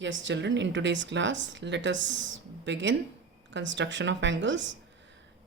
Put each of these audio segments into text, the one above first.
Yes, children, in today's class, let us begin construction of angles.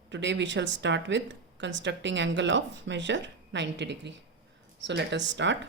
Today we shall start with constructing angle of measure 90 degree. So let us start.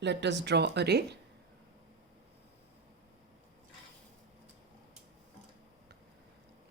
Let us draw a ray.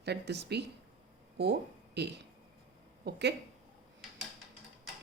Let this be OA. Okay.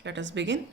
Let us begin.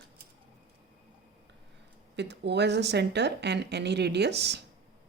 With O as a center and any radius,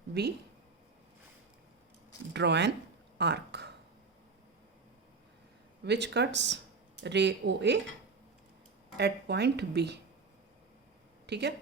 we draw an arc which cuts ray OA at point B. ठीक है?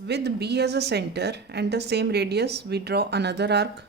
With B as a center and the same radius, we draw another arc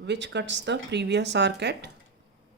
which cuts the previous arc at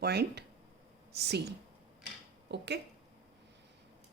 point C. Okay.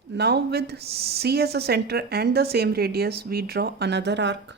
Now with C as a center and the same radius, we draw another arc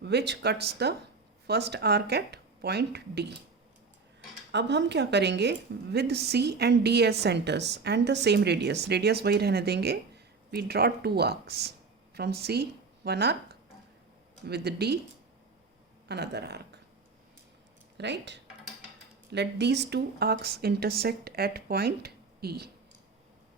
which cuts the first arc at point D. अब हम क्या करेंगे? With C and D as centers and the same radius, radius वही रहने देंगे. We draw two arcs. From C, one arc. With D, another arc. Right? Let these two arcs intersect at point E.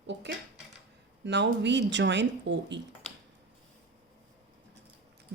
Okay. Now we join OE.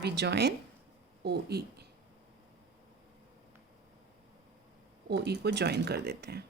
We join OE. OE को join कर देते हैं.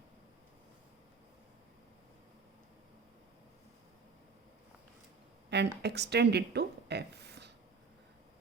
And extend it to F.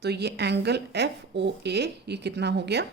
तो ये angle FOA ये कितना हो गया?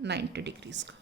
90 डिग्रीज का.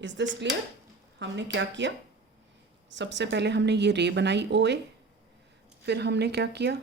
Is this clear? हमने क्या किया? सबसे पहले हमने ये रे बनाई OA. फिर हमने क्या किया?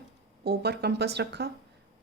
O पर कंपास रखा,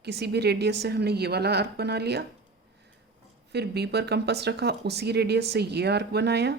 किसी भी रेडियस से हमने ये वाला आर्क बना लिया. फिर B पर कंपास रखा, उसी रेडियस से ये आर्क बनाया.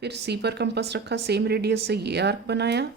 फिर C पर कंपास रखा, सेम रेडियस से ये आर्क बनाया.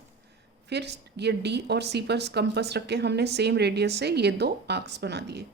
फिर ये D और C पर कंपास रख के हमने सेम रेडियस से ये दो आर्क्स बना दिए.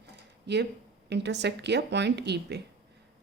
ये इंटरसेक्ट किया पॉइंट E पे.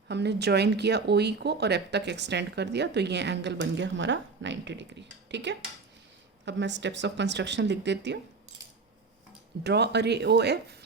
हमने ज्वाइन किया OE को और F तक एक्सटेंड कर दिया, तो ये एंगल बन गया हमारा 90 डिग्री. ठीक है. अब मैं स्टेप्स ऑफ कंस्ट्रक्शन लिख देती हूँ. ड्रॉ अ रे OF.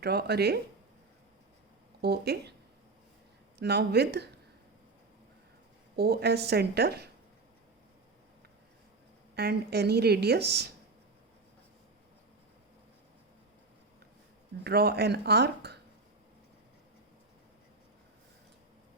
Draw a ray OA. Now with O as center and any radius, draw an arc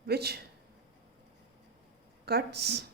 which cuts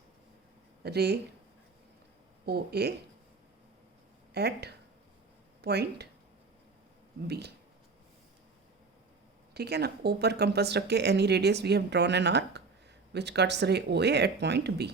ray OA at point B. ठीक है ना. O पर कंपास रख के any radius we have drawn an arc which cuts ray OA at point B.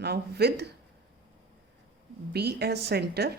Now with B as centre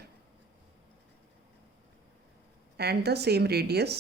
and the same radius,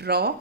draw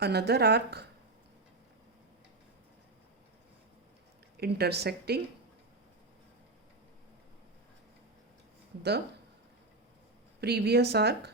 another arc intersecting the previous arc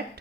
at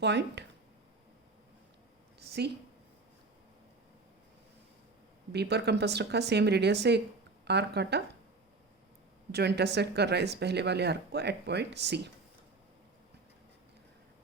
point C. B पर compass रखा, same radius से एक arc काटा जो intersect कर रहा है इस पहले वाले आर्क को at point C.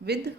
With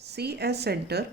C as centre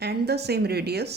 and the same radius,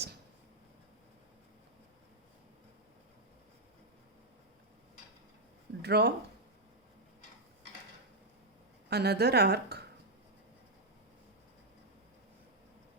draw another arc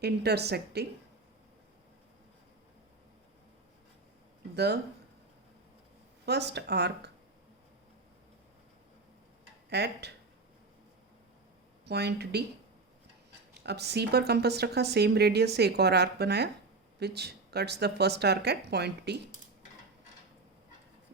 intersecting the first arc at point D. अब C पर कंपास रखा, सेम रेडियस से एक और आर्क बनाया विच cuts the first arc eight point D.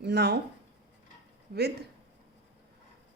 Now with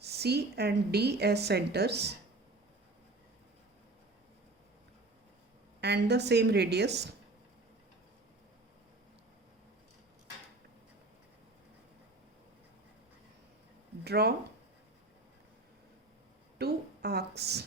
C and D as centers and the same radius, draw two arcs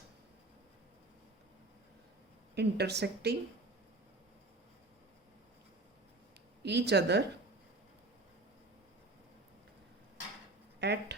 intersecting each other at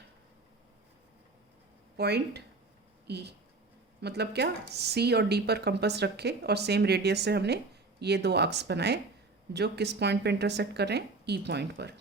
point E। मतलब क्या, C और D पर compass रखे और same radius से हमने ये दो आर्क्स बनाए जो किस पॉइंट पे इंटरसेक्ट कर रहे हैं, E पॉइंट पर।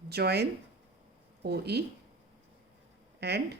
Join OE and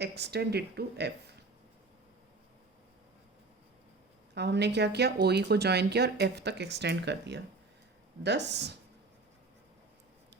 extend it to F। अब हमने क्या किया, OE को ज्वाइन किया और F तक एक्सटेंड कर दिया। thus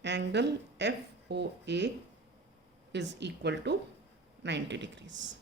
angle FOA is equal to 90 degrees.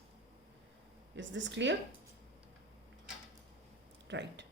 Is this clear? Right.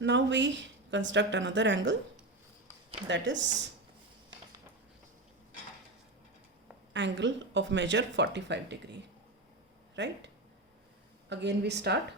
Now we construct another angle, that is angle of measure 45 degree. Right? Again we start.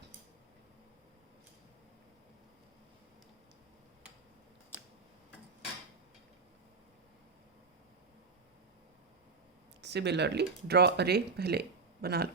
Similarly draw array पहले बना लो,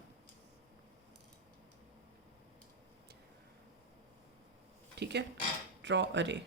ठीक है। Draw अरे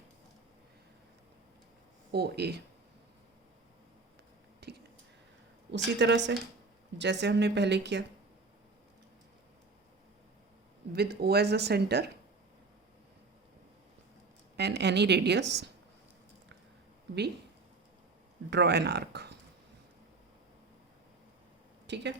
OA, ठीक है। उसी तरह से जैसे हमने पहले किया, with O as a center and any radius we draw an arc, ठीक है,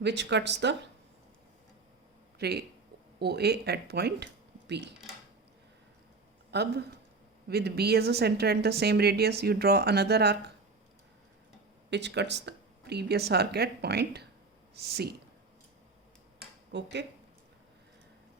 which cuts the ray OA at point B. अब with B as a center and the same radius you draw another arc which cuts the previous arc at point C. Okay.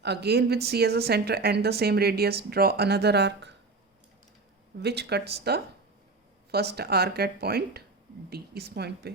Again with C as a center and the same radius draw another arc which cuts the first arc at point D, इस point पे।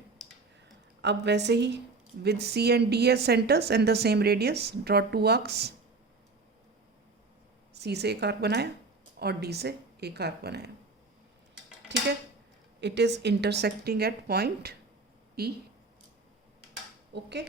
अब वैसे ही with C and D as centers and the same radius draw two arcs, C से एक arc बनाया और D से एक आर्क बनाया, ठीक है। It is intersecting at point E. Okay.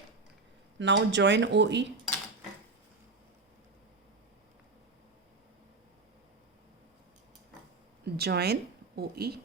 Now join OE, join OE,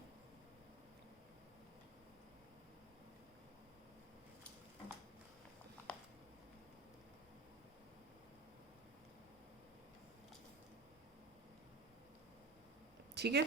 ठीक है।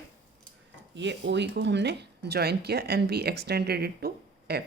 ये OE को हमने ज्वाइन किया and we extended it to F।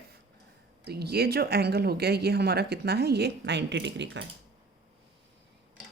तो ये जो एंगल हो गया ये हमारा कितना है, ये 90 डिग्री का है।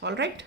All right.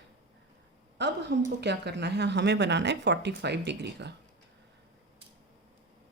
अब हमको क्या करना है, हमें बनाना है 45 डिग्री का।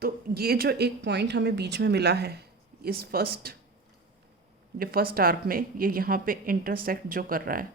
तो ये जो एक पॉइंट हमें बीच में मिला है इस फर्स्ट आर्क में, ये यहाँ पे इंटरसेक्ट जो कर रहा है,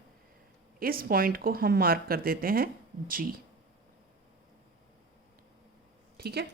इस पॉइंट को हम मार्क कर देते हैं G, ठीक है।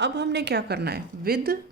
अब हमने क्या करना है, विद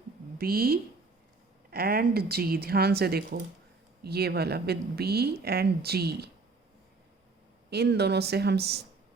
B एंड G, ध्यान से देखो ये वाला विद B एंड G, इन दोनों से हम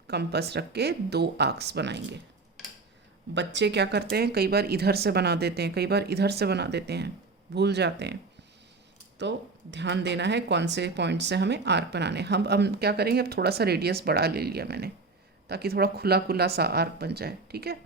कंपास रख के दो आर्क्स बनाएंगे। बच्चे क्या करते हैं, कई बार इधर से बना देते हैं, कई बार इधर से बना देते हैं, भूल जाते हैं। तो ध्यान देना है कौन से पॉइंट से हमें आर्क बनाने। हम क्या करेंगे, अब थोड़ा सा रेडियस बढ़ा ले लिया मैंने ताकि थोड़ा खुला खुला सा आर्क बन जाए, ठीक है।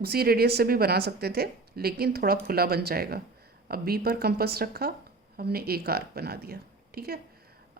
उसी रेडियस से भी बना सकते थे लेकिन थोड़ा खुला बन जाएगा। अब B पर कंपास रखा, हमने एक आर्क बना दिया, ठीक है।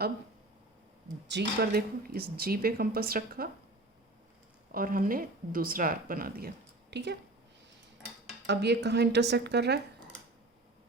अब G पर देखो, इस G पे कंपास रखा और हमने दूसरा आर्क बना दिया, ठीक है। अब ये कहाँ इंटरसेक्ट कर रहा है,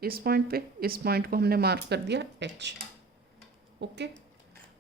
इस पॉइंट पे। इस पॉइंट को हमने मार्क कर दिया H। ओके।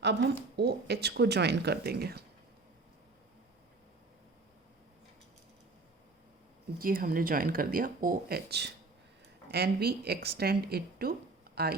अब हम OH को ज्वाइन कर देंगे। ये हमने ज्वाइन कर दिया OH and we extend it to I।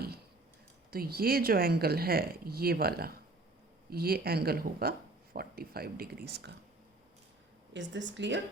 तो ये जो एंगल है ये वाला, ये एंगल होगा 45 डिग्रीज का। Is this clear?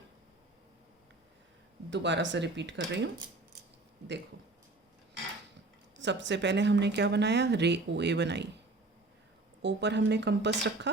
दोबारा से रिपीट कर रही हूँ, देखो। सबसे पहले हमने क्या बनाया, रे OA बनाई। O पर हमने कंपास रखा,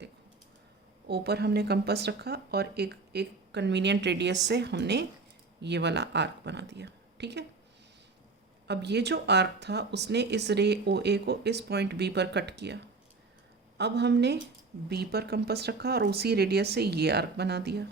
देखो ओ पर हमने कंपास रखा और एक एक कन्वीनियंट रेडियस से हमने ये वाला आर्क बना दिया, ठीक है। अब ये जो आर्क था उसने इस रे ओ ए को इस पॉइंट बी पर कट किया। अब हमने बी पर कंपास रखा और उसी रेडियस से ये आर्क बना दिया।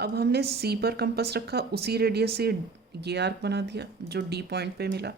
अब हमने सी पर कंपास रखा, उसी रेडियस से ये आर्क बना दिया जो डी पॉइंट पे मिला।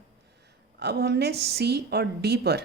अब हमने सी और डी पर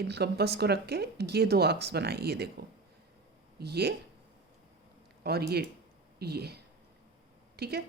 इन कंपास को रख के ये दो आर्क्स बनाए, ये देखो, ये और ये, ठीक है।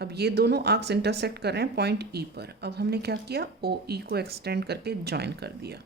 अब ये दोनों आर्क्स इंटरसेक्ट कर रहे हैं पॉइंट ई पर। अब हमने क्या किया, ओ ई को एक्सटेंड करके ज्वाइन कर दिया,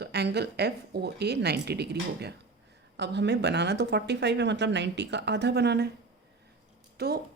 तो एंगल एफ ओ ए 90 डिग्री हो गया। अब हमें बनाना तो 45 है, मतलब 90 का आधा बनाना है। तो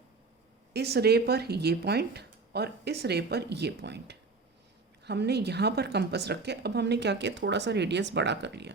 इस रे पर ये पॉइंट और इस रे पर ये पॉइंट हमने यहाँ पर कंपास रख के अब हमने क्या किया, थोड़ा सा रेडियस बड़ा कर लिया,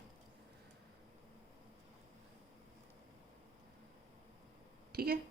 ठीक है।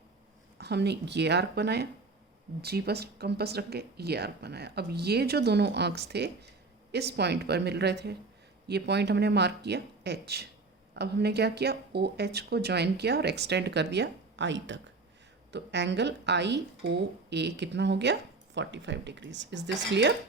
हमने ये आर्क बनाया, जी पर कंपास रख के ये आर्क बनाया। अब ये जो दोनों आर्क्स थे इस पॉइंट पर मिल रहे थे, ये पॉइंट हमने मार्क किया एच। अब हमने क्या किया, ओ एच को ज्वाइन किया और एक्सटेंड कर दिया आई तक, तो एंगल आई ओ ए कितना हो गया, 45 डिग्रीज। Is this clear?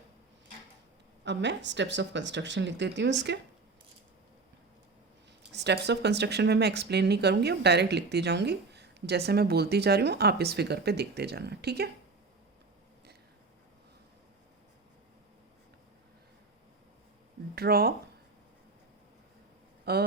अब मैं स्टेप्स ऑफ कंस्ट्रक्शन लिख देती हूँ इसके। स्टेप्स ऑफ कंस्ट्रक्शन में मैं एक्सप्लेन नहीं करूँगी, अब डायरेक्ट लिखती जाऊँगी, जैसे मैं बोलती जा रही हूँ आप इस फिगर पे देखते जाना, ठीक है। ड्रॉ अ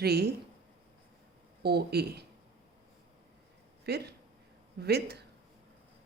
रे ओ ए, फिर with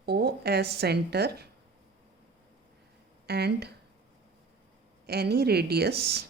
O as centre and any radius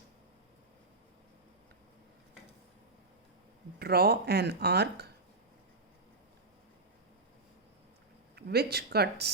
draw an arc which cuts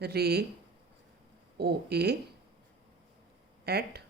ray OA at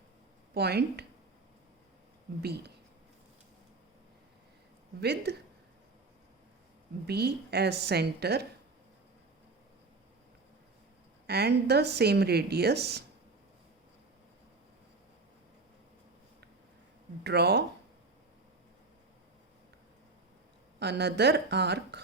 point B with B as center and the same radius. Draw another arc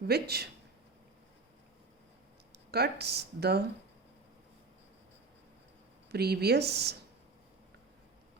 which cuts the previous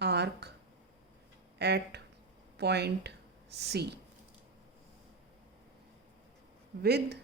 arc at point C with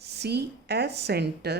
C as center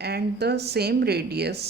and the same radius.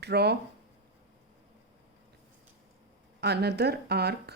Draw another arc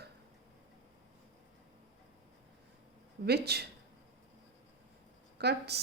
which cuts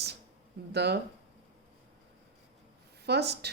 the first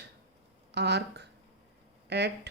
arc at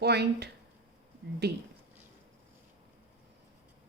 point D.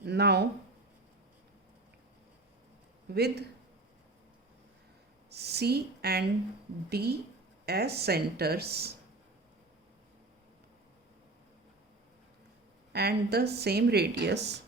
Now with C and D as centers and the same radius,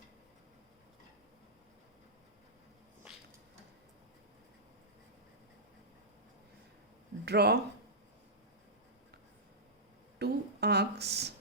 draw two arcs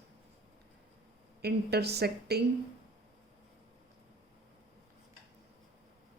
intersecting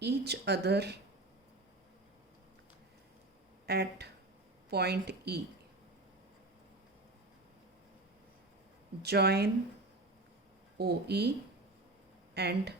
each other at point E. Join OE and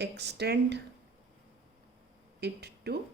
extend it to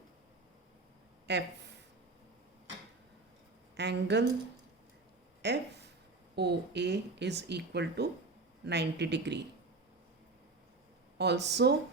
F. Angle FOA is equal to 90 degree. Also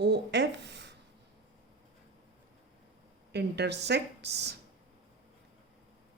OF intersects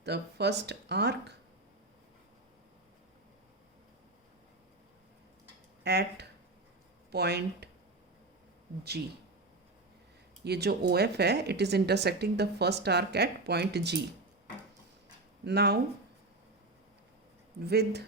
the first arc at point G. ये जो OF है, it is intersecting the first arc at point G. Now with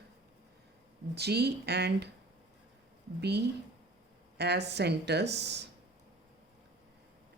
G and B as centers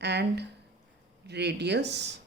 and radius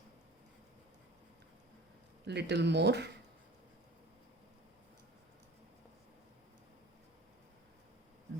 little more.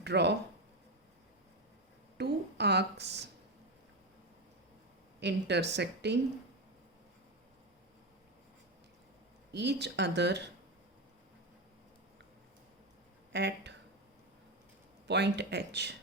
Draw two arcs intersecting each other at point H.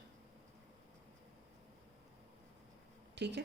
ठीक है,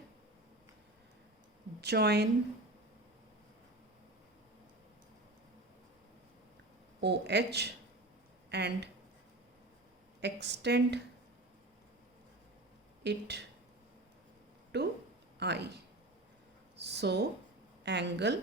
join OH and extend it to I. So angle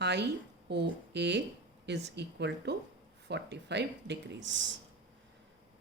IOA is equal to 45 degrees.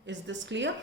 Is this clear?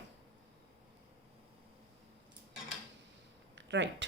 Right.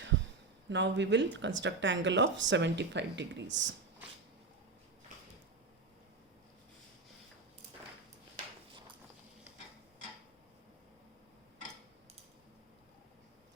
Now we will construct angle of 75 degrees.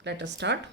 Let us start.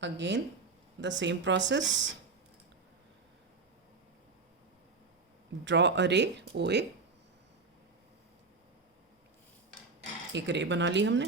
Again, the same process. Draw a ray OA. एक रे बना ली हमने.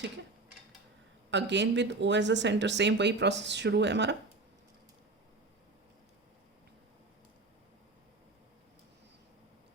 ठीक है. Again with O as a center, same वही process शुरू है हमारा.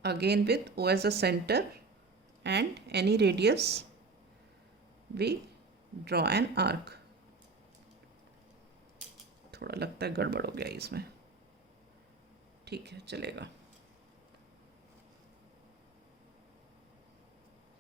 Again with O as a center and any radius, we draw an arc. थोड़ा लगता है गड़बड़ हो गया इसमें. ठीक है, चलेगा.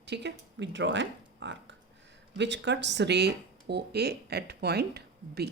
ठीक है, we draw an arc which cuts ray OA at point B.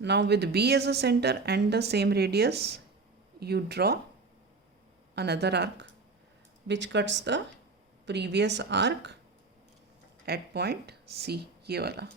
Now with B as a center and the same radius, you draw another arc which cuts the previous arc at point C. ये वाला.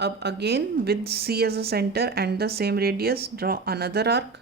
अब again with C as a center and the same radius, draw another arc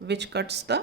which cuts the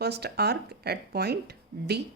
first arc at point D.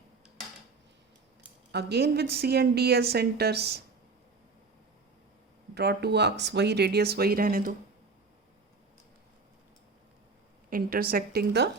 Again with C and D as centers, draw two arcs, वही radius वही रहने दो, intersecting the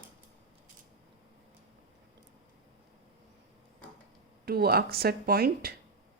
two arcs at point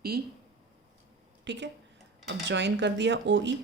E. ठीक है. अब join कर दिया OE.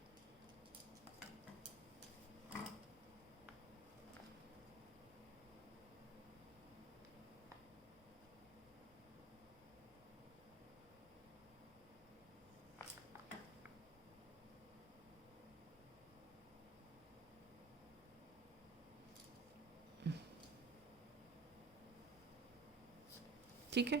ठीक है.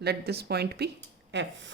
Let this point be F.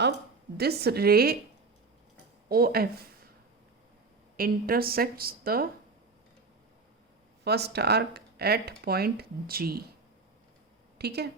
अब this ray OF intersects the first arc at point G. ठीक है.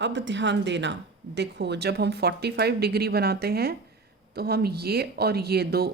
अब ध्यान देना, देखो जब हम 45 डिग्री बनाते हैं तो हम ये और ये दो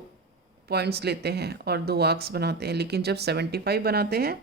पॉइंट्स लेते हैं और दो आर्क्स बनाते हैं, लेकिन जब 75 बनाते हैं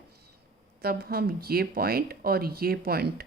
तब हम ये पॉइंट और ये पॉइंट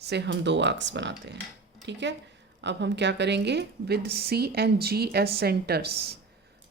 से हम दो आर्क्स बनाते हैं. ठीक है. अब हम क्या करेंगे, with C and G as centres,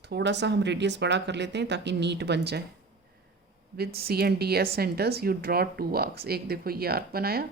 थोड़ा सा हम रेडियस बड़ा कर लेते हैं ताकि नीट बन जाए. With C and D as centres you draw two arcs. एक देखो ये आर्क बनाया,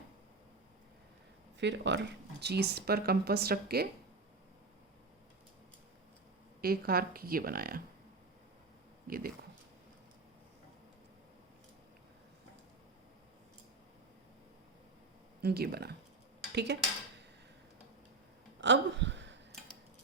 फिर और G पर कंपास रख के एक आर्क ये बनाया. ये देखो, ये बना. ठीक है. अब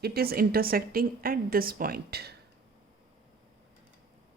it is intersecting at this point,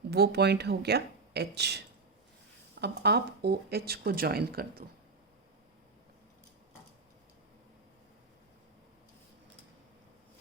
वो पॉइंट हो गया H. अब आप OH को ज्वाइन कर दो.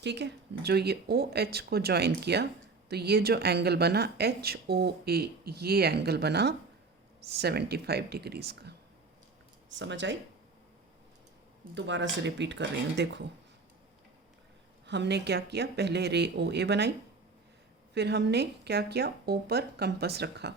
ठीक है. जो ये OH को ज्वाइन किया तो ये जो एंगल बना HOA, ये एंगल बना 75 डिग्रीज का. समझ आई? दोबारा से रिपीट कर रही हूँ. देखो, हमने क्या किया, पहले रे ओ ए बनाई, फिर हमने क्या किया, ओ पर कंपस रखा,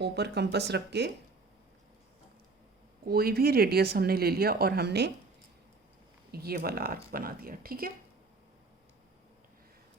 ओ पर कंपस रख के कोई भी रेडियस हमने ले लिया और हमने ये वाला आर्क बना दिया, ठीक है।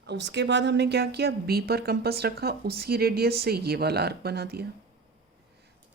उसके बाद हमने क्या किया, बी पर कंपस रखा, उसी रेडियस से ये वाला आर्क बना दिया।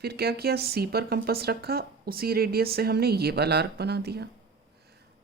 फिर क्या किया, सी पर कंपस रखा, उसी रेडियस से हमने ये वाला आर्क बना दिया।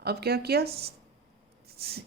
अब क्या किया,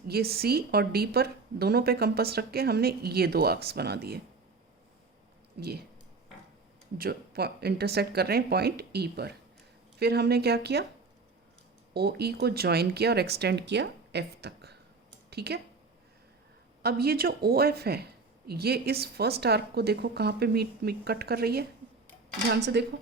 ये सी और डी पर दोनों पे कंपस रख के हमने ये दो आर्क्स बना दिए, ये जो इंटरसेक्ट कर रहे हैं पॉइंट ई पर। फिर हमने क्या किया, ओ ई को ज्वाइन किया और एक्सटेंड किया एफ तक, ठीक है। अब ये जो ओ एफ है, ये इस फर्स्ट आर्क को देखो कहाँ पे मीट कट कर रही है, ध्यान से देखो।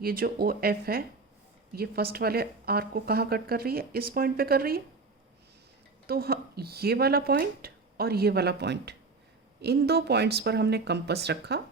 ये जो ओ एफ है, ये फर्स्ट वाले आर्क को कहाँ कट कर रही है, इस पॉइंट पे कर रही है। तो ये वाला पॉइंट और ये वाला पॉइंट, इन दो पॉइंट्स पर हमने कंपस रखा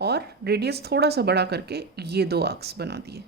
और रेडियस थोड़ा सा बड़ा करके ये दो आर्क्स बना दिए।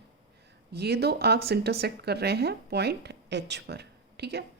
ये दो आर्क्स इंटरसेक्ट कर रहे हैं पॉइंट एच पर, ठीक है।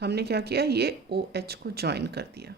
हमने क्या किया, ये ओ एच को ज्वाइन कर दिया,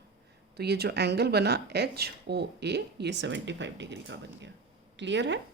तो ये जो एंगल बना एच ओ ए, ये 75 डिग्री का बन गया। क्लियर है?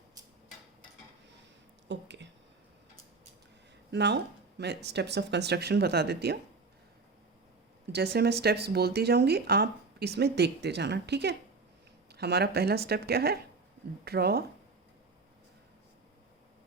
ओके, नाउ मैं स्टेप्स ऑफ कंस्ट्रक्शन बता देती हूँ। जैसे मैं स्टेप्स बोलती जाऊँगी आप इसमें देखते जाना, ठीक है। हमारा पहला स्टेप क्या है, ड्रॉ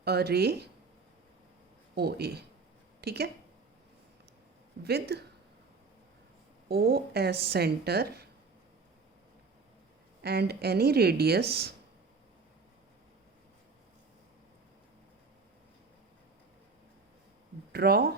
अ रे ओ ए, ठीक है, with O as center and any radius draw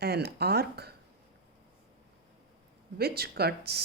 an arc which cuts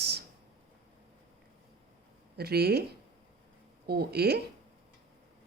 ray OA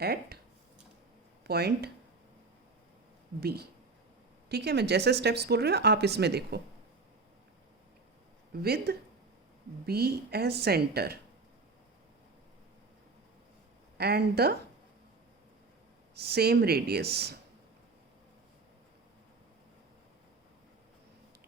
at point B, ठीक है। मैं जैसे स्टेप्स बोल रही हूँ आप इसमें देखो, with B as centre and the same radius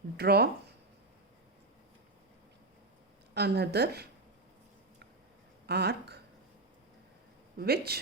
draw another arc which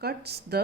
cuts the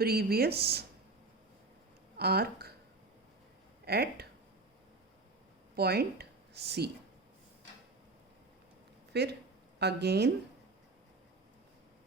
previous arc at point C. फिर again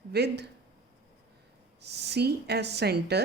with C as center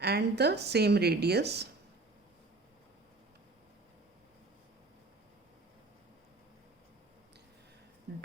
and the same radius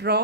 draw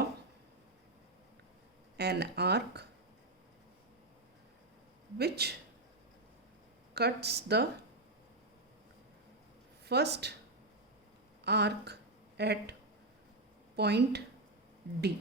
an arc which cuts the first arc at point D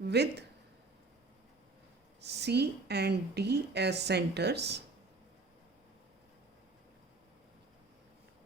with C and D as centers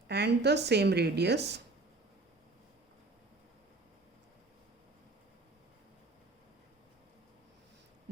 and the same radius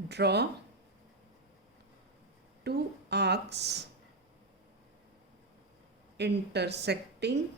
draw two arcs intersecting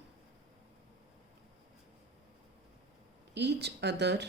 each other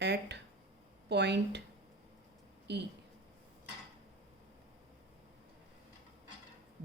at point E.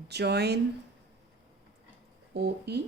Join OE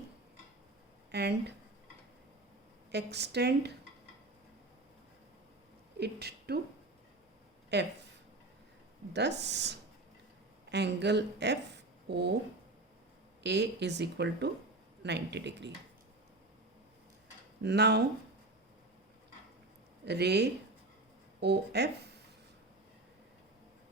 and extend it to F. Thus, angle FOA is equal to 90 degree. Now, ray OF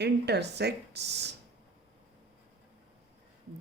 intersects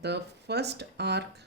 the first arc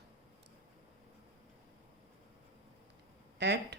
at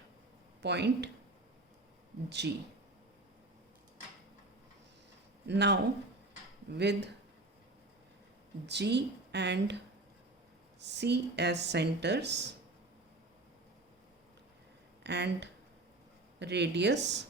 point G. Now with G and C as centers and radius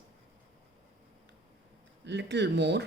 little more.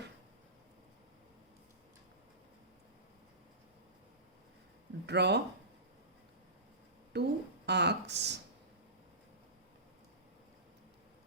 Draw two arcs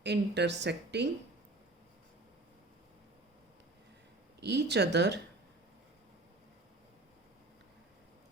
intersecting each other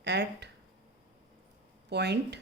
at point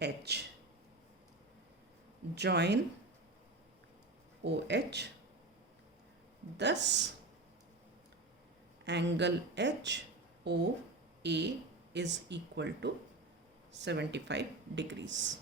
H. Join OH. Thus, angle HOA is equal to 75 degrees.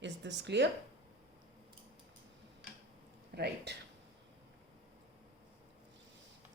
Is this clear? Right.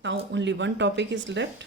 Now only one topic is left.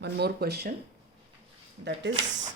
One more question. That is,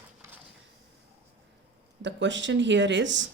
the question here is,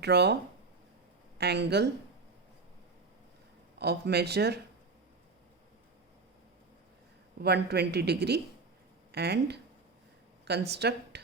draw angle of measure 120 degree and construct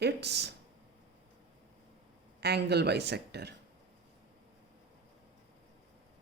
its angle bisector.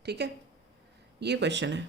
ठीक है, ये question है.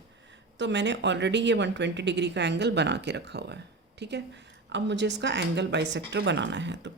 तो मैंने already ये 120 degree का angle बना के रखा हुआ है. ठीक है, अब मुझे इसका एंगल बाइसेक्टर बनाना है. तो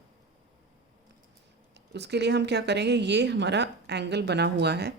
उसके लिए हम क्या करेंगे, ये हमारा एंगल बना हुआ है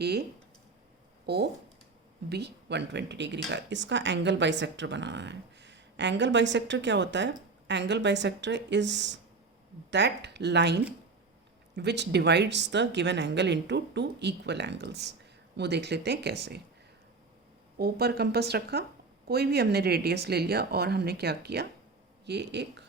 AOB 120 डिग्री का. इसका एंगल बाइसेक्टर बनाना है. एंगल बाइसेक्टर क्या होता है? Angle bisector is that line which divides the given angle into two equal angles. वो देख लेते हैं कैसे. ओ पर कंपास रखा, कोई भी हमने रेडियस ले लिया और हमने क्या किया, ये एक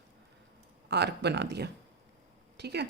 आर्क बना दिया. ठीक है,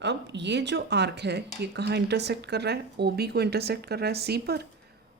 अब ये जो आर्क है ये कहाँ इंटरसेक्ट कर रहा है? OB को इंटरसेक्ट कर रहा है C पर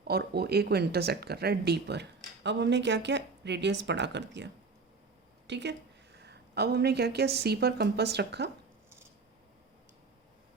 और OA को इंटरसेक्ट कर रहा है D पर. अब हमने क्या किया, रेडियस बड़ा कर दिया. ठीक है, अब हमने क्या किया, C पर कंपास रखा,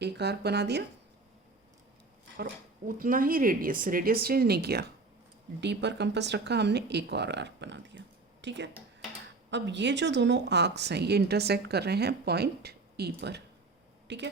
एक आर्क बना दिया और उतना ही रेडियस चेंज नहीं किया. D पर कंपास रखा हमने, एक और आर्क बना दिया. ठीक है, अब ये जो दोनों आर्क्स हैं ये इंटरसेक्ट कर रहे हैं पॉइंट E पर. ठीक है,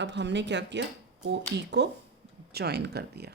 अब हमने क्या किया, OE को ज्वाइन कर दिया.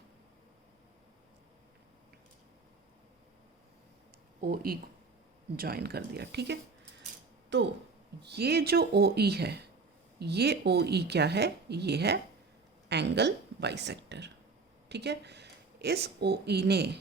OE को ज्वाइन कर दिया. ठीक है, तो ये जो OE है, ये OE क्या है, ये है एंगल बाइसेक्टर. ठीक है, इस OE ने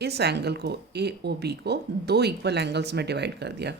इस एंगल को AOB को दो इक्वल एंगल्स में डिवाइड कर दिया,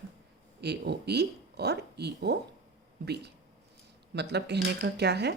AOE और EOB. मतलब कहने का क्या है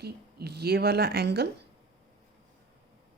कि ये वाला एंगल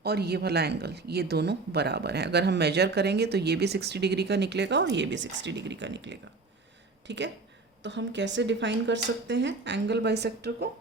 और ये वाला एंगल ये दोनों बराबर हैं. अगर हम मेजर करेंगे तो ये भी 60 डिग्री का निकलेगा और ये भी 60 डिग्री का निकलेगा. ठीक है, तो हम कैसे डिफाइन कर सकते हैं एंगल बाइसेक्टर को?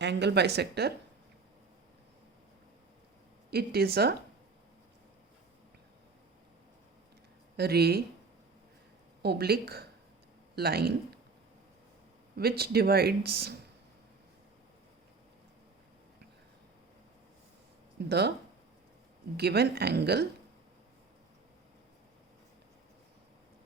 Angle bisector, it is a ray oblique line which divides the given angle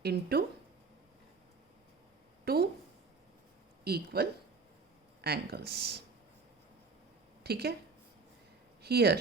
into two equal angles. ठीक है, here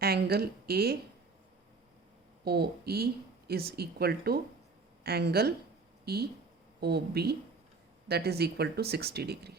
angle AOE is equal to angle EOB that is equal to 60 degree.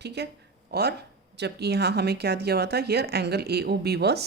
ठीक है, और जबकि यहाँ हमें क्या दिया हुआ था, here angle AOB was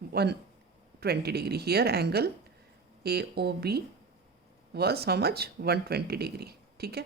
120 degree, here angle AOB was how much, 120 degree. ठीक है,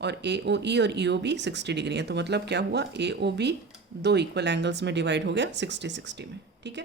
और AOE और EOB 60 डिग्री है. तो मतलब क्या हुआ, AOB दो इक्वल एंगल्स में डिवाइड हो गया 60-60 में. ठीक है,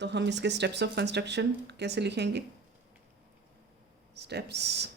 तो हम इसके स्टेप्स ऑफ कंस्ट्रक्शन कैसे लिखेंगे? Steps,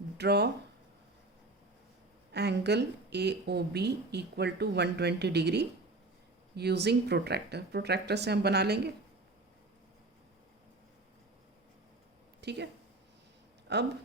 draw angle AOB equal to 120 degree using protractor. Protractor से हम बना लेंगे. ठीक है, अब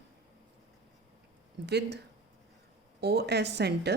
with OS center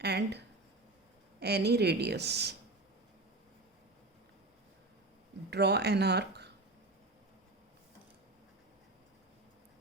and any radius, draw an arc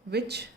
which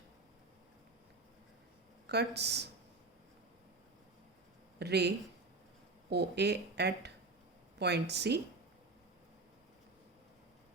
cuts ray OA at point C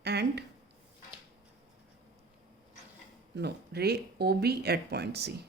and ray OB at point C,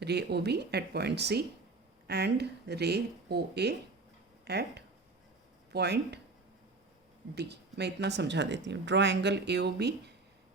ray OB at point C and ray OA at point D. मैं इतना समझा देती हूँ. Draw angle AOB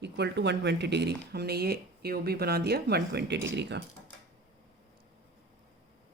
equal to 120 degree. हमने ये AOB बना दिया 120 degree का,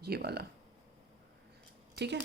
ये वाला. ठीक है.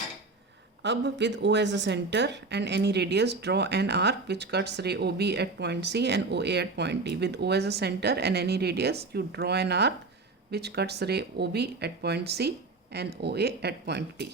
अब with O as a centre and any radius draw an arc which cuts ray OB at point C and OA at point D. With O as a centre and any radius you draw an arc which cuts ray OB at point C and OA at point D.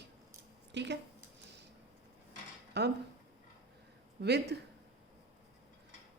ठीक है. अब with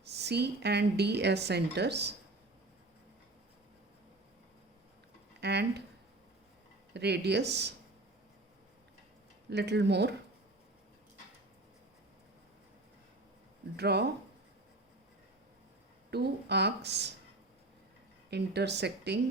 C and D as centers and radius little more, draw two arcs intersecting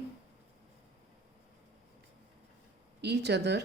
each other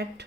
at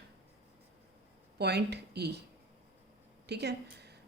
point E. ठीक है.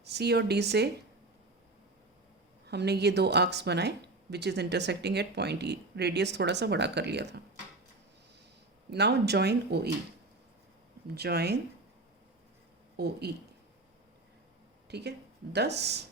C और D से हमने ये दो आर्क्स बनाए which is intersecting at point E. Radius थोड़ा सा बड़ा कर लिया था. Now join OE, join OE. ठीक है. thus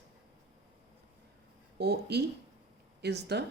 OE is the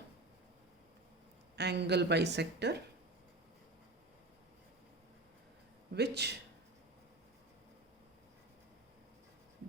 angle bisector which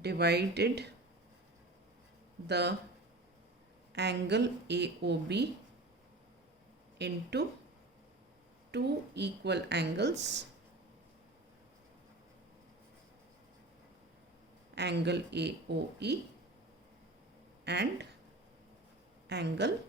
divided the angle AOB into two equal angles, angle AOE and angle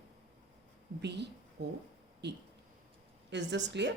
BOE. Is this clear?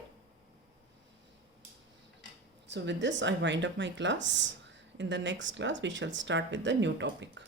So with this I wind up my class. In the next class we shall start with the new topic.